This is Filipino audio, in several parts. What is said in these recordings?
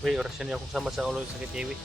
Uy, orasyon niya kung sama sa ulo sakit niya,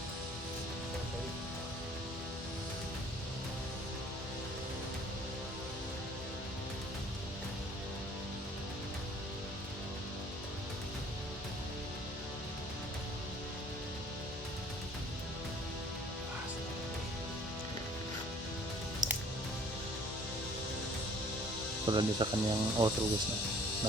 tulad din sa kanyang auto guys na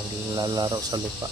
naglalaro sa lupa.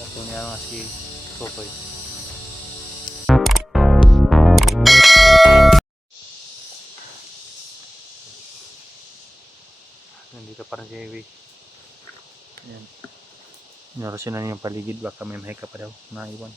Ito niya nga si Totoy. Nandito pa rin si Ewi. Yan. Narasyon na yung paligid, baka may mahika pa daw naiwan.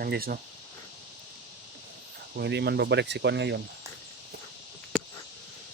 Yan guys, no, kung hindi man babalik si Kwan ngayon,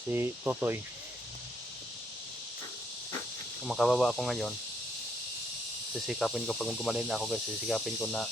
si Totoy, kung makababa ako ngayon, sisikapin ko pag gumaling na ako guys, sisikapin ko na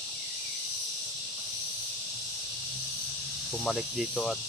bumalik dito at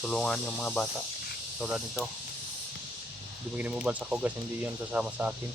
tulungan yung mga bata tulad nito. Hindi mo ginimubal sa ko guys, hindi yun sasama sa akin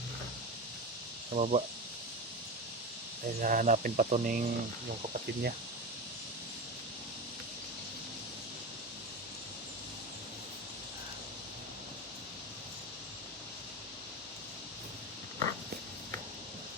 sa baba. Ay nahanapin pa to ng yung kapatid niya.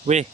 Weh,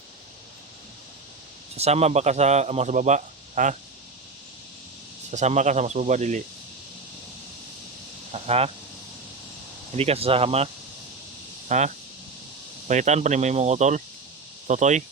sasama ba ka sa amo sa baba? Ha? Sasama ka sa mas baba dili? Ha? Hindi ka sasama? Ha? Pakitaan pa ni may mong utol? Totoy?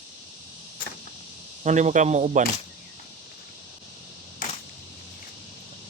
Hindi mo ka mo uban?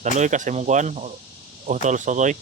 Daloy ka sa imong kuan? Utol Totoy?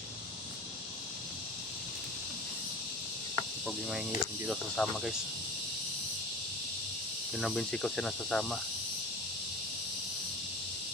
Pag may hindi daw sasama guys. Pinabinsi ko siya na sasama.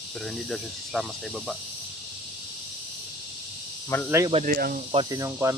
Pero hindi daw siya sasama sa ibaba. Malayo ba diri ang kuan sinong kuan?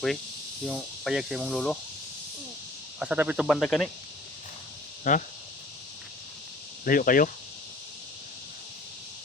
Uy, yung payag sa imong lolo? Asa dapat ito banda kani? Ha? Layo kayo?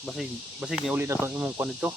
Basig ni uli na tong imong kuan dito.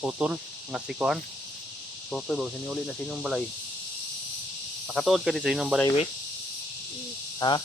Utol nga si kuan. Totoy ba siniuli na sinong balay? Nakatuod ka dito sinong balay we? Ha?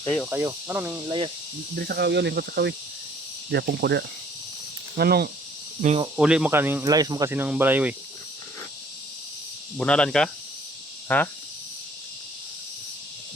Kayo. Anong ning layas? Diri sa kawi lingkod sa kawi. Diapong ko dia. Anong ning uli mo ka ning layas mo kasi ng balay we? Bunalan ka? Ha?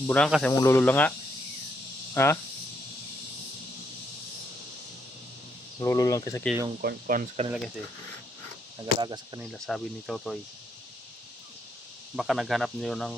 Bunalan ka sa imong lolo lang nga. Ha? Lolo lang kasi yung kuan sa kanila kasi nag-alaga sa kanila, sabi ni Totoy. Baka naghanap niyo ng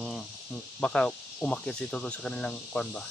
baka umakyat si Totoy sa kanilang kuan ba?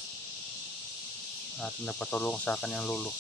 At napatulong sa kanyang lolo.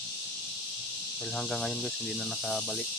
Dahil hanggang ngayon guys hindi na nakabalik.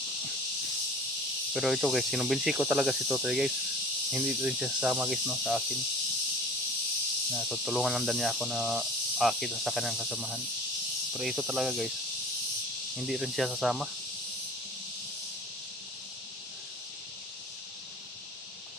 Pero ito guys, kinumbinsi ko talaga si Totoy guys. Hindi rin siya sasama guys no sa akin. Na tutulungan lang din niya ako na akit sa kanyang kasamahan. Pero ito talaga guys, hindi rin siya sasama.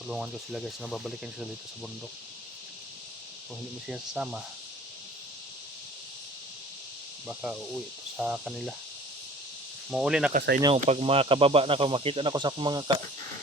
Tulungan ko sila guys na babalikan sila dito sa bundok. Kung hindi mo siya sasama, baka uuwi ito sa kanila. Mauli na ka sa inyo pag makababa na ako, makita na ko sa mga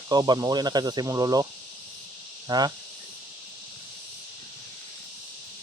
kauban, mauli na ka sa imong lolo. Ha?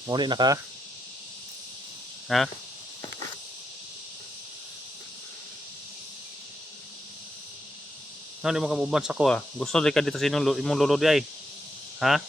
Mauli na ka? Ha? Ano di mo ka muban sa ko ah? Gusto di ka dito sa imong lolo di ay? Ha?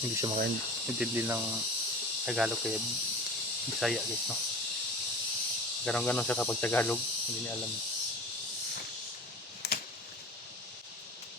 Hindi siya makaintindi ng Tagalog kaya Bisaya guys no. Ganon siya kapag Tagalog, hindi niya alam.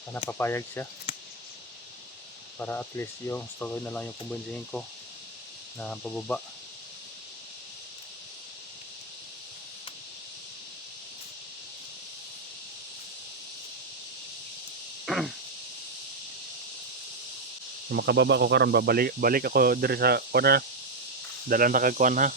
Sana papayag siya para at least yung story na lang yung kumbinsihin ko na pababa. Kung makababa ko karon balik ako diri sa corner. Dalan ta kag kuan ha.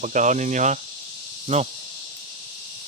Pagkaon ninyo ha. No.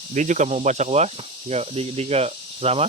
Di ka mo ubat sa kuwas? Di ka sasama?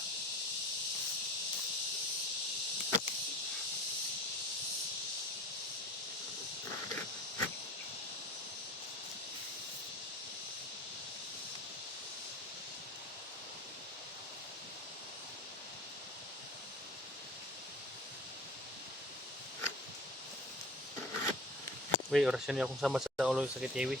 Uy, orasyon niya akong sama sa ulo sakit iwi.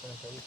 Ano sabi?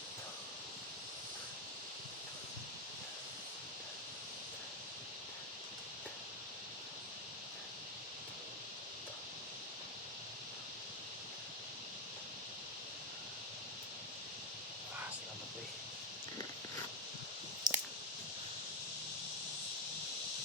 Salamat uy.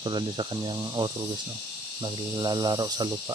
Tulad din sa kanyang auto guys, no? Naglalaro sa lupa.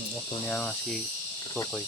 Yung auto niya nga si Tutoy.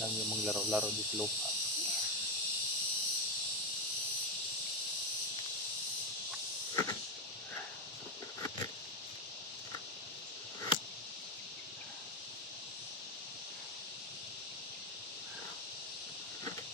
Lang yung maglaro-laro di sa lupa.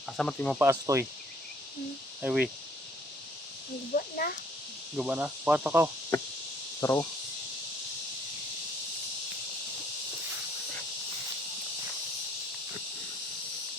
Asa man mo paas toy? Ay wi, Guba na. guba na. Kuwato ka. Taro.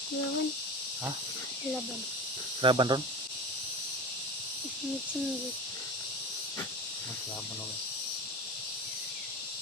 Laban. Ha? Laban. Laban ron? Singit-singit. Laban ron.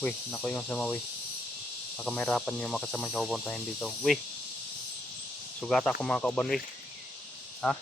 Wi, nako yung sama wi. Baka mahirapan niyo makasamang kaupuntahin dito. Wi, sugata ako mga kauban wi. Ha?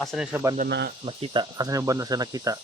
Asan niya sa banda na nakita? Asan yung banda sa nakita?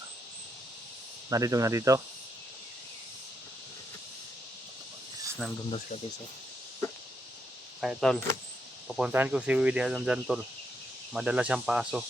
Narito, narito. Nandun daw sila guys. Kaya tol, papuntahan ko si Wiwi dyan tol. Madala siyang paso.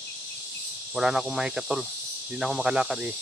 Wala na akong mahikat tol. Hindi na ako makalakad eh.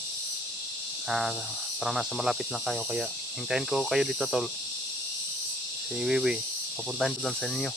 Parang nasa malapit na kayo. Kaya hintayin ko kayo dito tol. Si Wiwi, papuntahan ko doon sa inyo.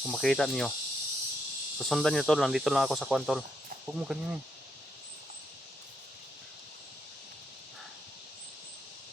Kung makita niyo, susundan niyo tol. Nandito lang ako sa kwan tol. Huwag mo ganyan eh.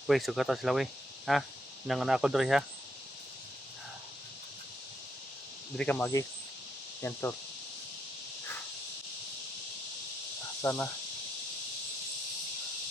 Wey, sugata sila wey. Ha? Nangan ako diri ha. Diri ka magi. Yan tol. Sana.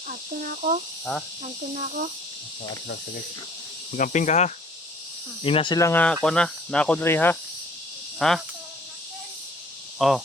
Ato na ako. Ha? Ato na ako. Ato na siya guys. Magamping ka ha. Ina sila nga ako na. Na ako diri ha. Ha? Oh.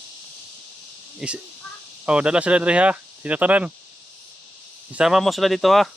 Oh, dala sila diri ha. Sila tanan. Isama mo sila dito ha.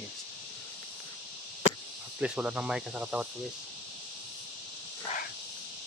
Yes. At least wala nang mic sa katawat ko guys.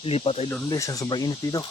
Lipat tayo doon guys. Sobrang init dito.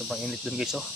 Sobrang init doon guys oh.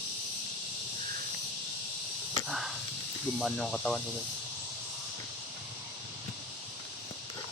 Gumaan yung katawan ko guys.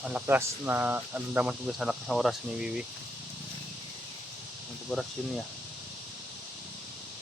Ang lakas na andaman ko guys, ang lakas na oras ni Wiwi. Ang oras yun niya.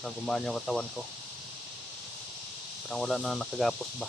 Parang gumaan yung katawan ko. Parang wala na nakagapos ba.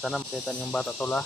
Sana makita niyong bata to la.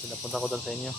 Pinapunta ko doon sa inyo.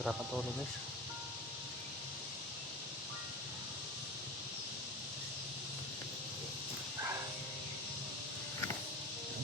Sarap ang tulog guys.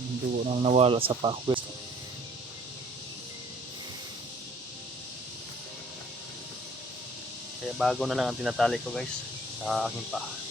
Ang dugo nang nawala sa pako guys. Kaya bago na lang ang tinatali ko guys sa aking paa.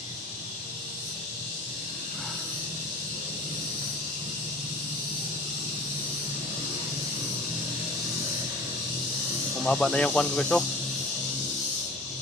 Umaba na yung kwan ko guys oh.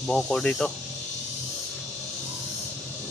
Buhok ko dito.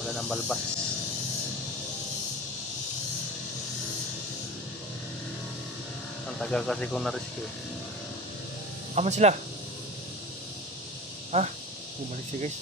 Wala nang balbas. Ang tagal kasi kong na-rescue. Aman sila? Ha? Bumalik siya guys.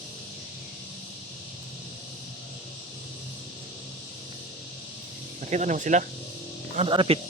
Nakita naman sila? Ano, arapit?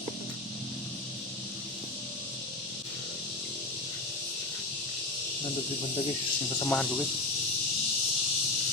Nandun si banda guys. Yung kasamahan ko guys.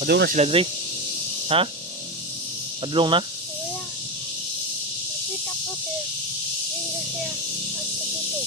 Padulong na sila Dre. Ha? Padulong na? Wala. Nakita ko siya. Hindi siya. Ato dito.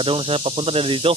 Padulong na sila papunta nila dito.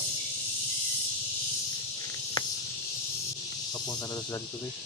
Papunta na daw sila dito guys.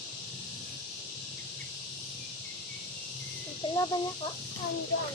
Kalaban niya ka, dyan.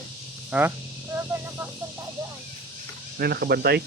Ha? Kalaban na ka, punta dyan. Ano yung nakabantay?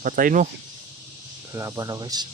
Patayin mo. Kalaban na guys.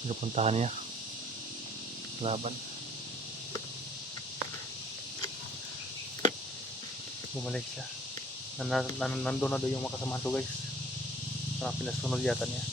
Pinupuntahan niya. Kalaban. Bumalik siya. Nandun na doon yung makasamahan ko guys. Pinasunod yata niya.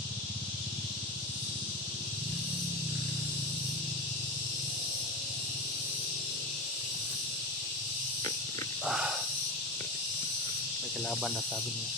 May kalaban na sabi niya.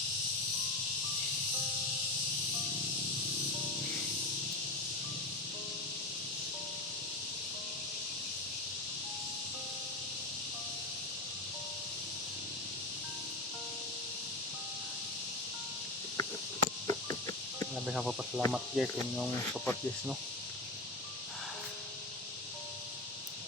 Sabi nga papasalamat guys yung support guys no.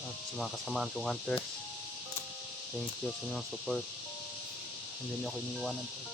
At sa mga kasamaan kong hunters. Thank you sa inyong support. Hindi niyo ako iniiwanan tol.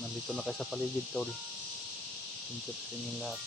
Nandito na kayo sa paligid tol. Thank you sa inyong lahat.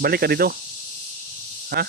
Balik ka dito. Ha?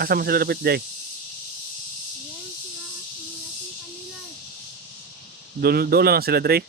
Asa mo sila dapat Jay? Ayan sila, malapit kanila. Doon lang sila Dre.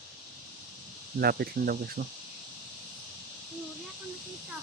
Lapit lang daw guys no. Wala ko nakita.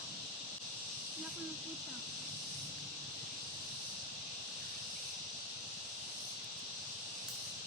Wala ko nakita.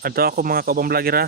Ato ako mga kaubang vlogger ha.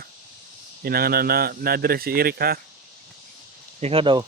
Inangan na address si Eric ha. Ikaw daw.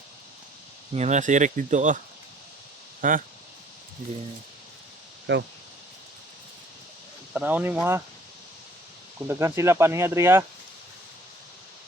Nga na si Eric dito ah. Ha? Hindi. Ikaw. Tanawin mo ha. Kung daghan sila paniha diri ha.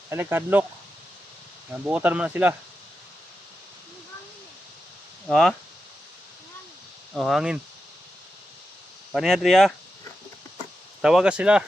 Ay kadlok. Nabuotan mo na sila. Ang hangin eh. Ha? Hangin. Oh hangin. Paniha diri ha. Tawag ka sila.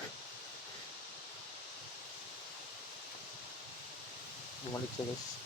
Bumalik siya guys.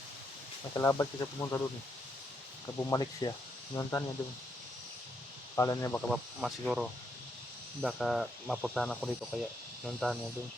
May kalaban kasi pumunta doon eh. Bumalik siya. Pinuntan niya doon. Kala niya baka masiguro. Baka mapuntahan ako dito kaya pinuntahan niya doon.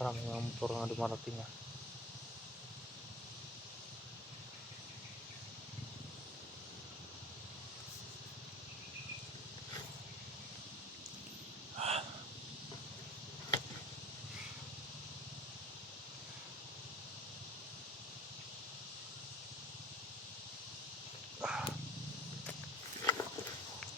Parang mga motor na dumarating ah.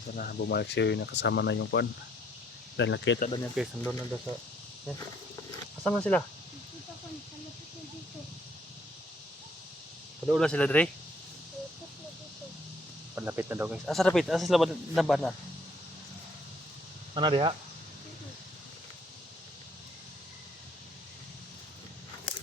Sana bumalik siya yung kasama na yung kuan. Dahil nakita doon yung guys, nandun na doon sa... Eh, kasama sila? Nakita ko, nakalapit na dito. Padoon na sila Dre? Nakalapit na dito. Panlapit na daw guys. Asa lapit? Asa sila ba na? Ano diha?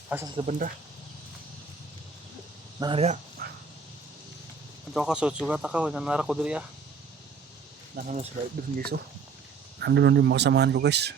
Asa sila banda? Nah diha. Ito ako sugat ako. Nanara ko diri ah. Nandun sila doon guys oh. Nandun yung makasamahan ko guys.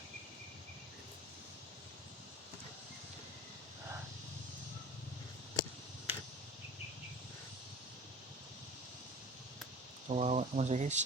Kawawa naman siya guys.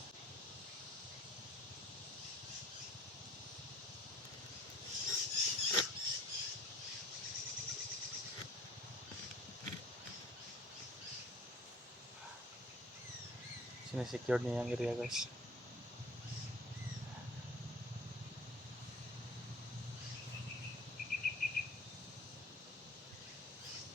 Sinesecure niya yung area guys.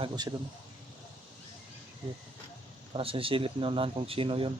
Tago siya doon. Para sisilip na unahan kung sino yun.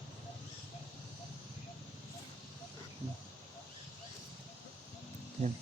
Yan.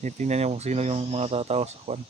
Titingnan niya kung sino yung mga tatawa sa kwan.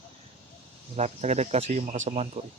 Malapit agad kasi yung makasamahan ko eh.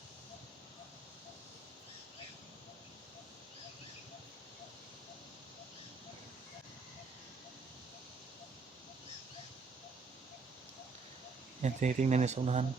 Yan, tinitingnan niya sa unahan.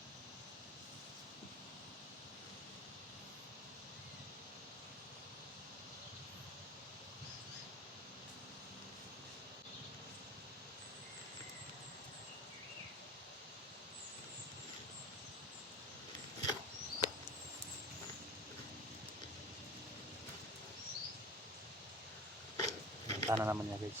Tana naman niya guys.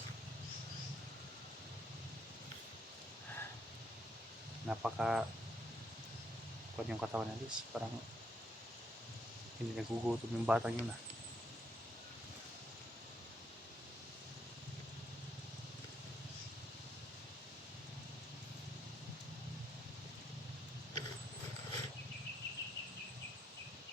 Napaka kuwan yung katawan niya guys. Parang hindi nagugutom yung batang yun ah.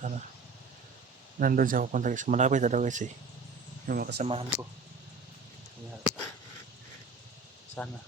Sana nandun siya pupunta guys. Malapit na daw guys eh. Yung mga kasamahan ko. Kaya, sana.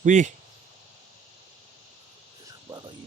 Wih. Sabar lagi.